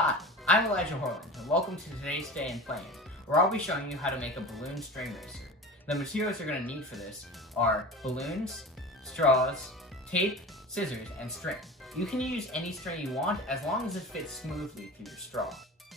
Hi, I'm Elijah Horland, and welcome to today's Day in Playing, where I'll be showing you how to make a balloon string racer. The materials you're going to need for this are balloons, straws, tape, scissors, and string. You can use any string you want as long as it fits smoothly through your straw.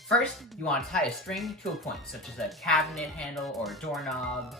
First, you want to tie a string to a point, such as a cabinet handle or a doorknob.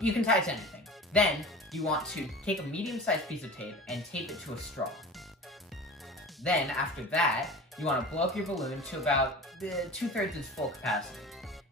You can tie it to anything. Then, you want to take a medium-sized piece of tape and tape it to a straw. Then, after that, you want to blow up your balloon to about 2/3 its full capacity.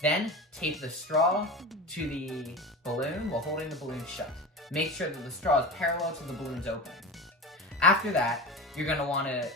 Then, tape the straw to the balloon while holding the balloon shut. Make sure that the straw is parallel to the balloon's opening. After that, you're going to want to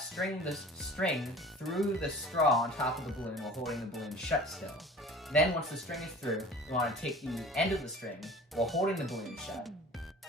string the string through the straw on top of the balloon while holding the balloon shut still. Then, once the string is through, you want to take the end of the string while holding the balloon shut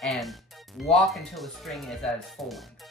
and walk until the string is at its full length.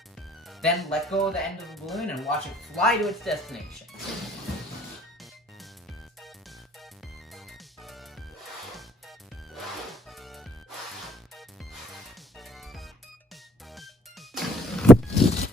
Then let go of the end of the balloon and watch it fly to its destination.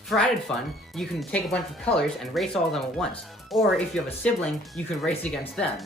For added fun, you can take a bunch of colors and race all of them at once. Or if you have a sibling, you can race against them.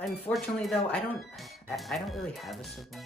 Unfortunately though, I don't really have a sibling.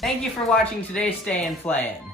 Thank you for watching today's Stay and Playing.